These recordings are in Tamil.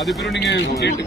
அது பிறகு நீங்க கேட்டு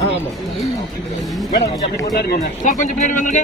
கொஞ்சம் பின்னாடி வந்துருங்க.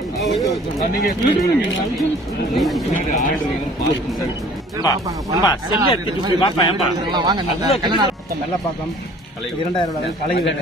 வெள்ளப்பாக்கம் 2000 கலைஞர்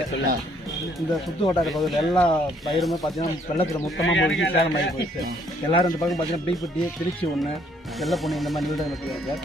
இந்த சுத்து வட்டார பகுதியில் எல்லா பயிருமே பார்த்தீங்கன்னா வெள்ளத்தில் மொத்தமாக மூழ்கி சேதமாகி போயிடுச்சு. எல்லாரும் இந்த பக்கம் பார்த்தீங்கன்னா பீப்பட்டி, திருச்சி ஒன்று, வெள்ளப்பொண்ணு இந்த மாதிரி நிலடங்கள் இருக்குது சார்.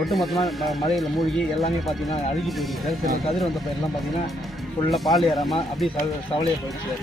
ஒட்டு மொத்தமாக மழையில் மூழ்கி எல்லாமே பார்த்தீங்கன்னா அழுகி போயிடுச்சு சார். சில கதிர் வந்த பயிரெல்லாம் பார்த்தீங்கன்னா ஃபுல்லாக பால் ஏறாமல் அப்படியே சவலையாக போயிடுச்சு சார்.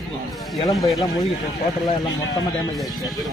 இளம் பயிரெல்லாம் மூழ்கி டோட்டலாக எல்லாம் மொத்தமாக டேமேஜ் ஆகிடுச்சு சார்.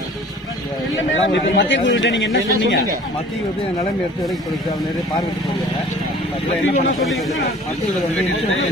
மத்திய குழுவிட்ட நீங்கள் என்ன சொன்னீங்க? மத்திய குழு நிலைமை எடுத்து வரைக்கும் சொல்லிட்டு அவர் நிறைய பார்வையிட்டு போயிருக்காங்க. அதில் என்ன பண்ண சொல்லிட்டு மத்திய குழு வந்து இன்சூரன்ஸ்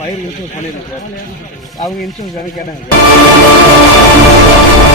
பயிர் இன்சூரன்ஸ் பண்ணிடுங்க சார். அவங்க இன்சூரன்ஸ் கேட்டாங்க சார்.